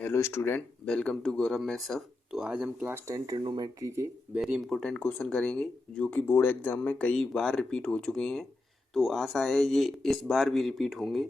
Hello student, welcome to Gaurav math sir. तो आज हम क्लास 10 ट्रिग्नोमेट्री के वेरी इंपॉर्टेंट क्वेश्चन करेंगे जो कि बोर्ड एग्जाम में कई बार रिपीट हो चुके हैं। तो आशा है ये इस बार भी रिपीट होंगे।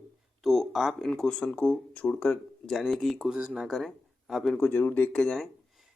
तो आप इन क्वेश्चन को छोड़कर जाने की कोशिश ना करें, आप इनको ज़रूर देख के जाएँ।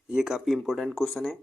ये काफ़ी इंपॉर्टेंट क्वेश्चन है।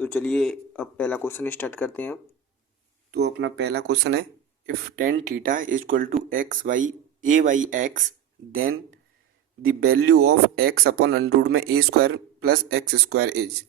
तो चलिए अब पहला क्वेश्चन स्टार्ट करते हैं। तो अपना पहला क्वेश्चन है, if tan theta is equal to x y a y x then the value of x upon under में a square plus x square is.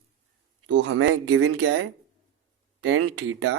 तो हमें गिवन क्या है, tan theta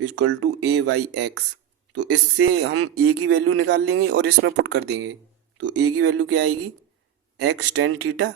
equal to a y x. तो इससे हम ए की value निकाल लेंगे और इसमें पुट कर देंगे। तो ए की वैल्यू क्या आएगी, एक्स टेन थीटा,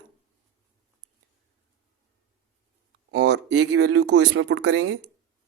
और ए की वैल्यू को इसमें पुट करेंगे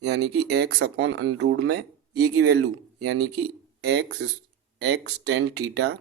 यानी कि एक्स अपॉन अंडर में ए की वैल्यू यानी कि एक्स टेन थीटा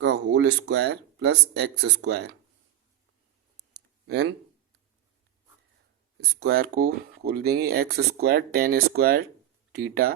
का whole square plus x square. Then square को खोल देंगे, x square tan square theta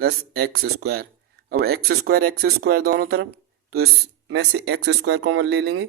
plus x square. अब एक्स स्क्वायर दोनों तरफ, तो इसमें से एक्स स्क्वायर कॉमन ले लेंगे,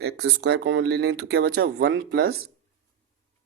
एक्स स्क्वायर कॉमन ले लेंगे तो क्या बचा, one plus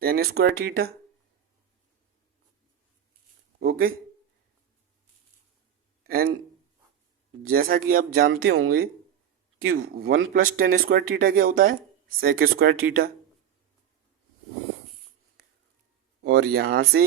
ten square theta. Okay, and जैसा कि आप जानते होंगे कि one plus ten square theta क्या होता है, सेक स्क्वायर थीटा। और यहाँ से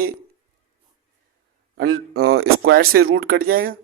स्क्वायर से रूट कट जाएगा,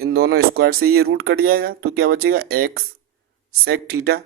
इन दोनों स्क्वायर से ये रूट कट जाएगा तो क्या बचेगा, एक्स सेक थीटा,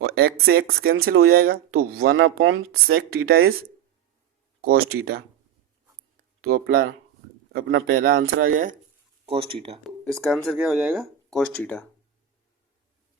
और एक्स से एक्स कैंसिल हो जाएगा तो one upon sec theta is cos theta. तो अपना पहला आंसर आ गया है कॉस थीटा। इसका आंसर क्या हो जाएगा, कॉस थीटा।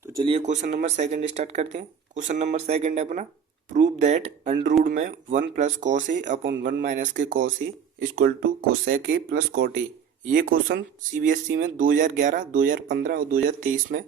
तो चलिए क्वेश्चन नंबर सेकंड स्टार्ट करते हैं। क्वेश्चन नंबर सेकंड है अपना, प्रूव दैट अंडर रूट में वन प्लस कॉस ए अपॉन वन माइनस के cos A equal to cosec A plus cot A. ये क्वेश्चन सीबीएसई में 2011, 2015 और 2023 में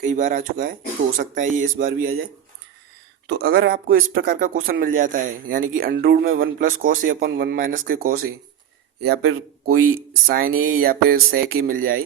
कई बार आ चुका है, तो हो सकता है ये इस बार भी आ जाए। तो अगर आपको इस प्रकार का क्वेश्चन मिल जाता है यानी कि अंडर रूट में वन प्लस कॉस ए अपॉन वन माइनस के कॉस ए, या फिर कोई साइन ए या फिर सेक ए मिल जाए,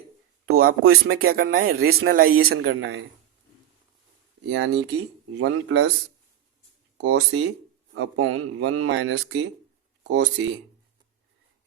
तो आपको इसमें क्या करना है, रेशनलाइजेशन करना है। यानी कि वन प्लस कॉस ए अपॉन वन माइनस के कॉस ए,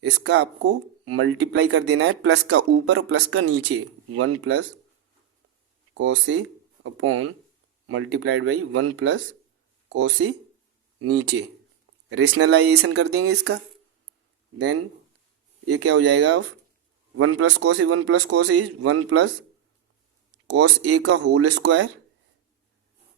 इसका आपको मल्टीप्लाई कर देना है, प्लस का ऊपर और प्लस का नीचे। One plus cos A upon multiplied by one plus cos a नीचे, रेशनलाइजेशन कर देंगे इसका। देन ये क्या हो जाएगा, अब वन प्लस कॉस ए वन प्लस कॉस ए का whole square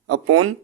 upon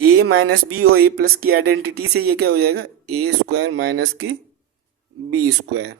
A minus B और ए प्लस की आइडेंटिटी से ये क्या हो जाएगा, ए स्क्वायर माइनस के बी स्क्वायर,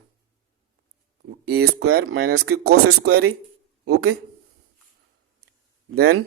ए स्क्वायर माइनस के कॉस स्क्वायर ए। ओके, देन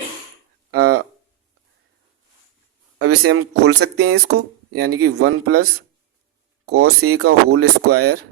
अब इसे हम खोल सकते हैं इसको, यानी कि वन प्लस कॉस ए का होल स्क्वायर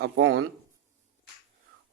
अपॉन,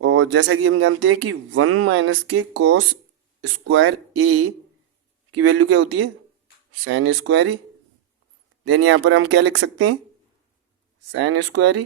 और जैसा कि हम जानते हैं कि वन माइनस के कॉस स्क्वायर ए की वैल्यू क्या होती है, साइन स्क्वायर ए। देन यहाँ पर हम क्या लिख सकते हैं, साइन स्क्वायर ए।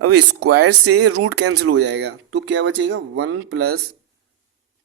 अब स्क्वायर से रूट कैंसिल हो जाएगा तो क्या बचेगा, वन प्लस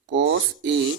कॉस ए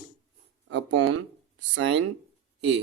अपॉन साइन ए।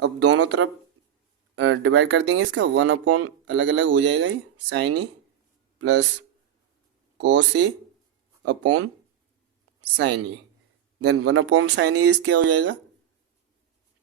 अब दोनों तरफ डिवाइड कर देंगे इसका, वन अपॉन अलग अलग हो जाएगा ये sine A plus cos A upon sine A. Then one upon sine A क्या हो जाएगा,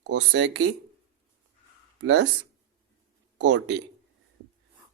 cosec A plus cot A.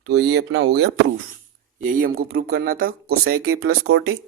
तो ये अपना हो गया प्रूफ, यही हमको प्रूफ करना था, cosec A plus cot A.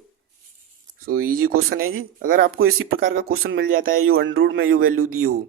So easy question है जी। अगर आपको इसी प्रकार का क्वेश्चन मिल जाता है जो अंडर रूट में जो वैल्यू दी हो,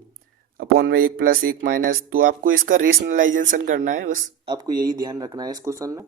अपॉन में एक प्लस एक माइनस, तो आपको इसका रेशनलाइजेशन करना है, बस आपको यही ध्यान रखना है इस क्वेश्चन में।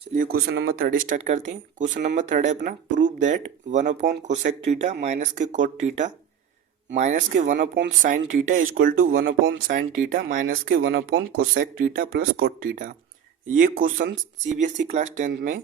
चलिए क्वेश्चन नंबर थर्ड स्टार्ट करते हैं। क्वेश्चन नंबर थर्ड है अपना, prove that one upon cosec theta minus के कॉट थीटा माइनस के one upon sine theta equal to one upon sine theta minus के one upon cosec theta plus cot theta. ये question CBSE class 10 में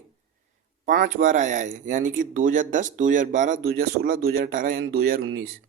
5 बार आया है, यानी कि 2010, 2012, 2016, 2018 and 2019।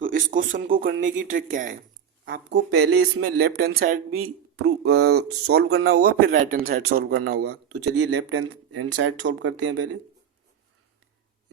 तो इस क्वेश्चन को करने की ट्रिक क्या है, आपको पहले इसमें लेफ्ट हैंड साइड भी सॉल्व करना होगा, फिर राइट हैंड साइड सॉल्व करना होगा। तो चलिए लेफ्ट हैंड साइड सॉल्व करते हैं पहले,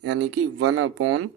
यानी कि 1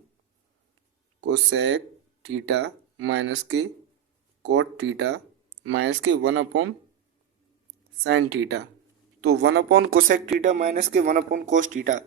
कोसेक थीटा माइनस के कोट थीटा माइनस के 1 साइन थीटा। तो 1 कोसेक थीटा माइनस के 1 कोस थीटा,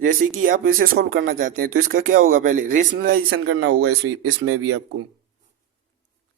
जैसे कि आप इसे सॉल्व करना चाहते हैं तो इसका क्या होगा, पहले रेशनलाइजेशन करना होगा इसमें भी आपको,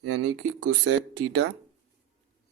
यानी कि कोसेक थीटा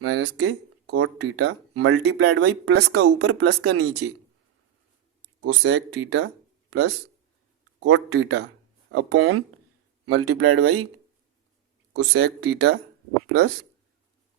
माइनस के cot theta multiplied by plus का ऊपर प्लस का नीचे, cosec theta plus cot theta upon multiplied by cosec theta plus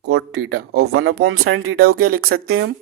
cot theta, और 1 साइन थीटा को क्या लिख सकते हैं हम,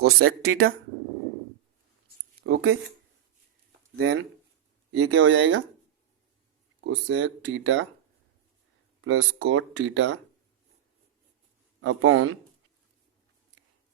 कोसेक थीटा। ओके, देन ये क्या हो जाएगा, cosec theta plus cot theta upon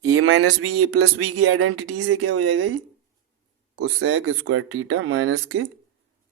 A minus B, A plus B की आइडेंटिटी से क्या हो जाएगा ये, कोसेक स्क्वायर थीटा माइनस के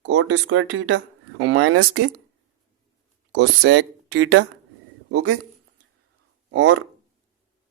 कोट स्क्वायर थीटा और माइनस के कोसेक थीटा। ओके, और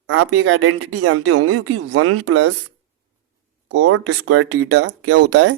आप एक आइडेंटिटी जानते होंगे क्योंकि 1 प्लस कोट स्क्वायर थीटा क्या होता है,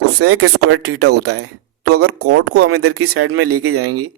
कोसेक स्क्वायर थीटा होता है। तो अगर कोट को हम इधर की साइड में लेके जाएंगे,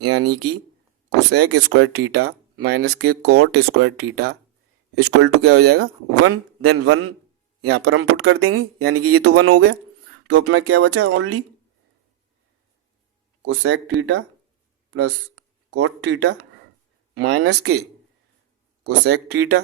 यानी कि कोसेक स्क्वायर थीटा माइनस के cot square theta equal to क्या हो जाएगा 1, देन 1 यहाँ पर हम पुट कर देंगे, यानी कि ये तो 1 हो गया। तो अपना क्या बचा, only cosec theta plus cot theta minus के cosec theta,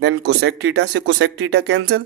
then cosec theta से कोसेक थीटा कैंसिल,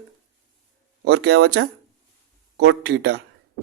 और क्या बचा कोट थीटा।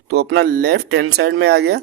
तो अपना लेफ्ट हैंड साइड में आ गया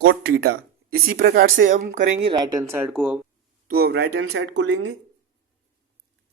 कोट थीटा। इसी प्रकार से अब हम करेंगे राइट हैंड साइड को। अब तो अब राइट हैंड साइड को लेंगे,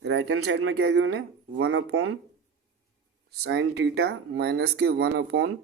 राइट हैंड साइड में क्या गिवन है, 1 साइन थीटा माइनस के 1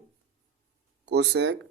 cosec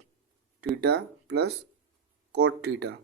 theta plus cot theta.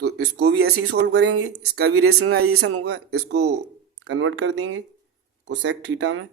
तो इसको भी ऐसे ही सॉल्व करेंगे, इसका भी रेशनलाइजेशन होगा, इसको कन्वर्ट कर देंगे कोसेक थीटा में,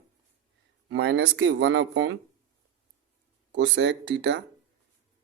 माइनस के 1 cosec theta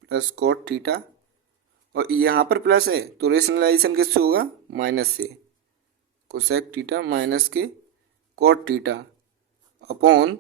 plus cot theta, और यहाँ पर प्लस है तो रेशनलाइजेशन किससे होगा, माइनस से, कोसेक थीटा माइनस के coat theta upon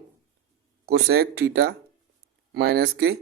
cosec theta minus के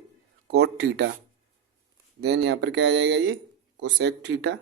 कोट थीटा। देन यहाँ पर क्या आ जाएगा, ये कोसेक थीटा,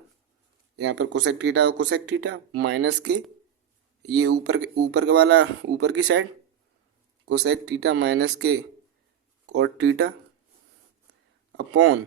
यहाँ पर कोसेक थीटा और कोसेक थीटा माइनस के ये ऊपर का वाला ऊपर की साइड कोसेक थीटा माइनस के कोट थीटा अपॉन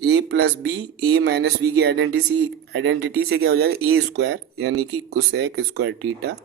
ए प्लस बी, ए माइनस बी की आइडेंटिटी से क्या हो जाएगा ए स्क्वायर, यानी कि कोसेक स्क्वायर थीटा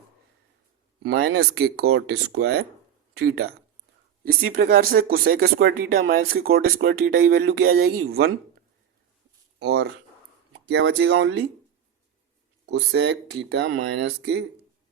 माइनस के कोट स्क्वायर थीटा। इसी प्रकार से कोसेक स्क्वायर थीटा माइनस के कोट स्क्वायर थीटा की वैल्यू क्या आ जाएगी 1, और क्या बचेगा ओनली कोसेक थीटा माइनस के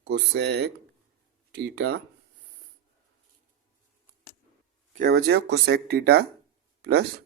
कोसेक थीटा, क्या बचेगा cosec theta plus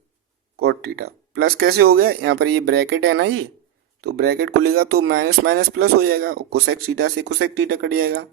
cot theta. Plus कैसे हो गया, यहाँ पर ये ब्रैकेट है ना, ये तो ब्रैकेट खुलेगा तो माइनस माइनस प्लस हो जाएगा, और कोसेक थीटा से कोसेक थीटा कट जाएगा,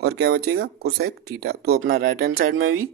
और क्या बचेगा कोसेक थीटा। तो अपना राइट हैंड साइड में भी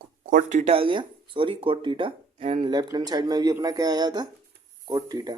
कोट थीटा आ गया, sorry cot theta, and left hand side में भी अपना क्या आया था cot theta,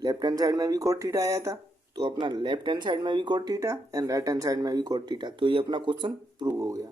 left hand side में भी कोट थीटा आया था। तो अपना लेफ्ट हैंड साइड में भी cot theta and right hand side में भी कोट थीटा। तो ये अपना क्वेश्चन प्रूव हो गया।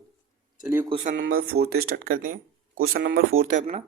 चलिए क्वेश्चन नंबर 4 स्टार्ट करते हैं। क्वेश्चन नंबर 4 है अपना,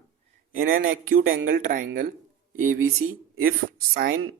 in an acute angle triangle ABC if sine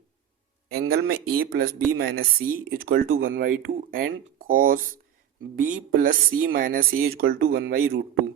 angle में A plus B minus C equal to 1/2 and cos B plus C minus A equal to 1/√2,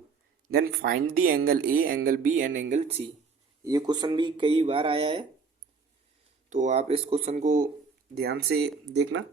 then find the angle A, angle B and angle C। ये question भी कई बार आया है, तो आप इस question को ध्यान से देखना।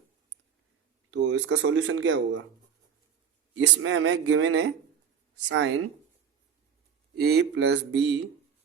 तो इसका सॉल्यूशन क्या होगा, इसमें हमें गिवन है sine A plus B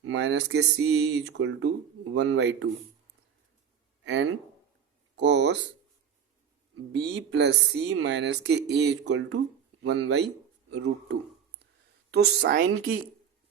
minus के C equal to 1/2 and cos B plus C minus के A इक्वल टू 1/√2। तो साइन की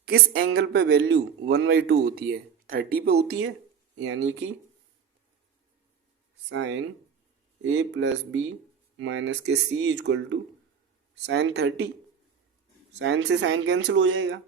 किस एंगल पे वैल्यू 1/2 होती है, 30 पे होती है, यानी कि sine A plus B minus के C equal to sine 30, sine से साइन कैंसिल हो जाएगा,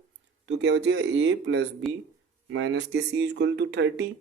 तो क्या बचेगा A प्लस बी माइनस के C इक्वल टू 30।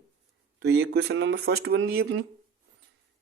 तो ये क्वेश्चन नंबर फर्स्ट बन गई अपनी।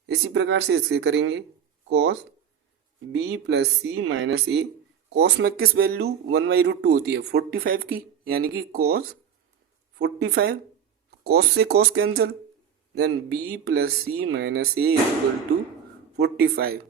इसी प्रकार से इसके करेंगे cos B plus C minus ए। कॉस में किस वैल्यू 1/√2 होती है 45 की, यानी कि कॉस 45, कॉस से cos cancel, then B plus C minus A equal to 45,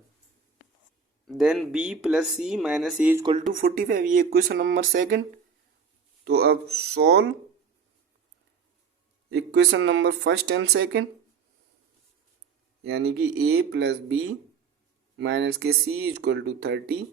then B plus C minus A equal to 45। ये इक्वेशन नंबर सेकंड। तो अब solve equation number first and second, यानी कि ए प्लस बी माइनस के C equal to 30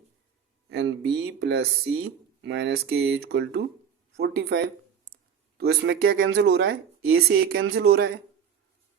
and B plus C minus के A equal to 45। तो इसमें क्या कैंसिल हो रहा है, ए से ए कैंसिल हो रहा है,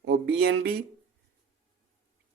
और बी एंड बी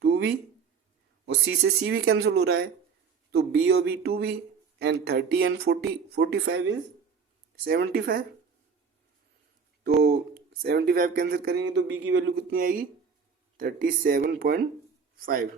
2b, और सी से सी भी कैंसिल हो रहा है, तो बी और B 2b, and 30 and 45 is 75। तो 75 कैंसिल करेंगे तो बी की वैल्यू कितनी आएगी 37.5।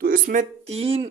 तो इसमें 3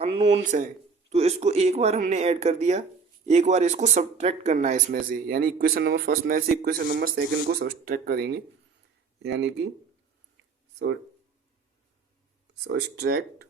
अननोन्स हैं, तो इसको एक बार हमने ऐड कर दिया, एक बार इसको सब्ट्रैक्ट करना है इसमें से, यानी इक्वेशन नंबर फर्स्ट में से इक्वेशन नंबर सेकंड को सब्ट्रैक्ट करेंगे, यानी कि सब्ट्रैक्ट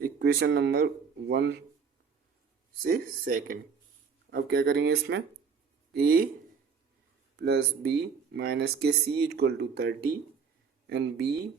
इक्वेशन नंबर 1 से सेकंड। अब क्या करेंगे इसमें a प्लस बी माइनस के C equal to 30 and B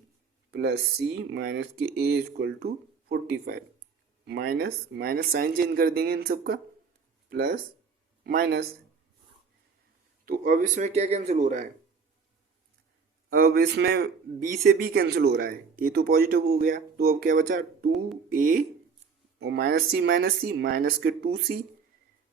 plus C minus के A equal to 45। Minus minus sine change कर देंगे इन सब का, प्लस माइनस। तो अब इसमें क्या कैंसिल हो रहा है, अब इसमें b से b कैंसिल हो रहा है, a तो पॉजिटिव हो गया, तो अब क्या बचा 2a और माइनस सी माइनस के 2c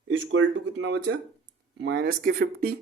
इक्वल टू कितना बचा माइनस के 50।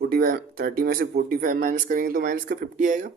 45 30 में से 45 माइनस करेंगे तो माइनस का 50 आएगा।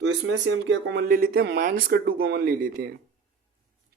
तो इसमें से हम क्या कॉमन ले लेते हैं, माइनस का 2 कॉमन ले लेते हैं,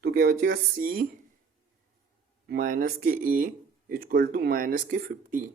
तो क्या बचेगा c माइनस के a इक्वल टू माइनस के 50,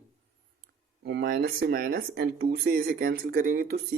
और माइनस से माइनस एंड 2 से इसे कैंसिल करेंगे तो c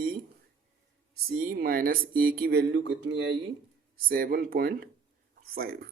माइनस a की वैल्यू कितनी आएगी 7.5।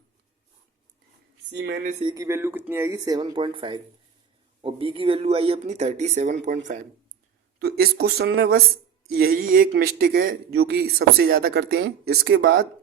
c माइनस a की वैल्यू कितनी आएगी 7.5, और b की वैल्यू आई अपनी 37.5। तो इस क्वेश्चन में बस यही एक मिस्टेक है जो कि सबसे ज़्यादा करते हैं, इसके बाद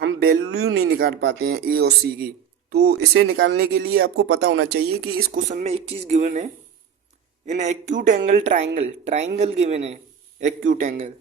हम वैल्यू नहीं निकाल पाते हैं a और c की। तो इसे निकालने के लिए आपको पता होना चाहिए कि इस क्वेश्चन में एक चीज़ गिवन है, in acute angle triangle given है, एक्यूट एंगल।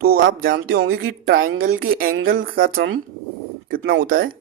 तो आप जानते होंगे कि ट्राइंगल के एंगल का सम कितना होता है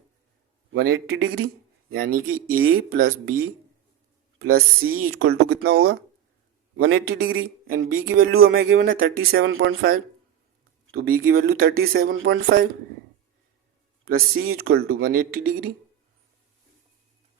180 डिग्री, यानी कि a plus B plus C equal to कितना होगा 180 डिग्री, एंड b की वैल्यू हमें गिवन है 37.5, तो b की value 37.5 plus C equal to 180 degree.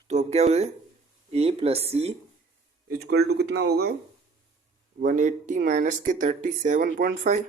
तो अब क्या हो गया a plus C equal to कितना होगा 180 माइनस के 37.5,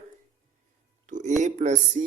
तो a plus C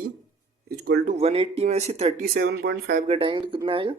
equal to 180 में से 37.5 घटाएंगे तो कितना आएगा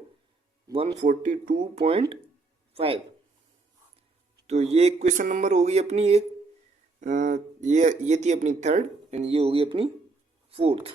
142.5। तो ये इक्वेशन नंबर होगी अपनी एक, ये थी अपनी थर्ड एंड ये होगी अपनी फोर्थ।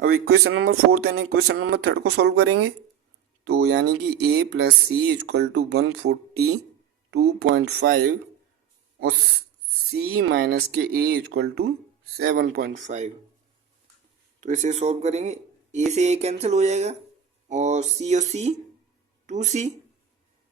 अब इक्वेशन नंबर फोर्थ यानी इक्वेशन नंबर थर्ड को सॉल्व करेंगे, तो यानी कि a plus C equal to 142.5 और c माइनस के a इक्वल टू 7.5। तो इसे सॉल्व करेंगे, a से a कैंसिल हो जाएगा और c 2c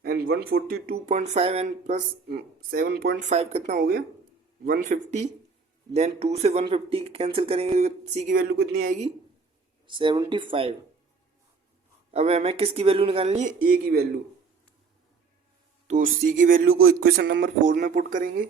and 142.5 and plus 7.5 कितना हो गया 150, देन 2 से 150 कैंसिल करेंगे तो c की वैल्यू कितनी आएगी 75। अब हमें किसकी वैल्यू निकालनी है a की वैल्यू, तो c की वैल्यू को इक्वेशन नंबर 4 में पुट करेंगे,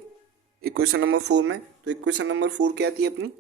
इक्वेशन नंबर 4 में। तो इक्वेशन नंबर 4 क्या थी अपनी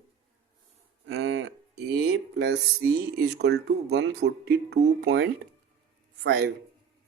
a plus C equal to 142.5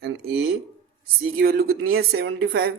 and a c की वैल्यू कितनी है 75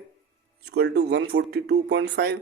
इक्वल टू 142.5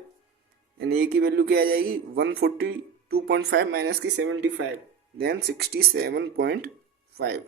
एंड a की वैल्यू क्या आ जाएगी 142.5 माइनस की 75 देन 67.5।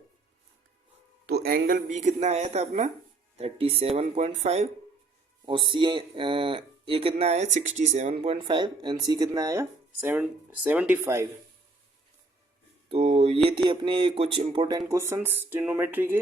तो एंगल b कितना आया था अपना 37.5 और c a कितना आया 67.5 एंड c कितना आया 75। तो ये थी अपने कुछ इम्पोर्टेंट क्वेश्चंस ट्रिग्नोमेट्री के।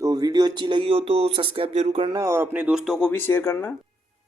तो वीडियो अच्छी लगी हो तो सब्सक्राइब जरूर करना और अपने दोस्तों को भी शेयर करना।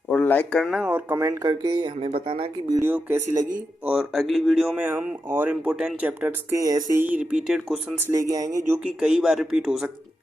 और लाइक करना और कमेंट करके हमें बताना कि वीडियो कैसी लगी। और अगली वीडियो में हम और इम्पोर्टेंट चैप्टर्स के ऐसे ही रिपीटेड क्वेश्चंस लेके आएंगे जो कि कई बार रिपीट हो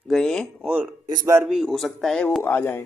गए हैं और इस बार भी हो सकता है वो आ जाएं।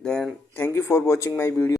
Then thank you for watching my video.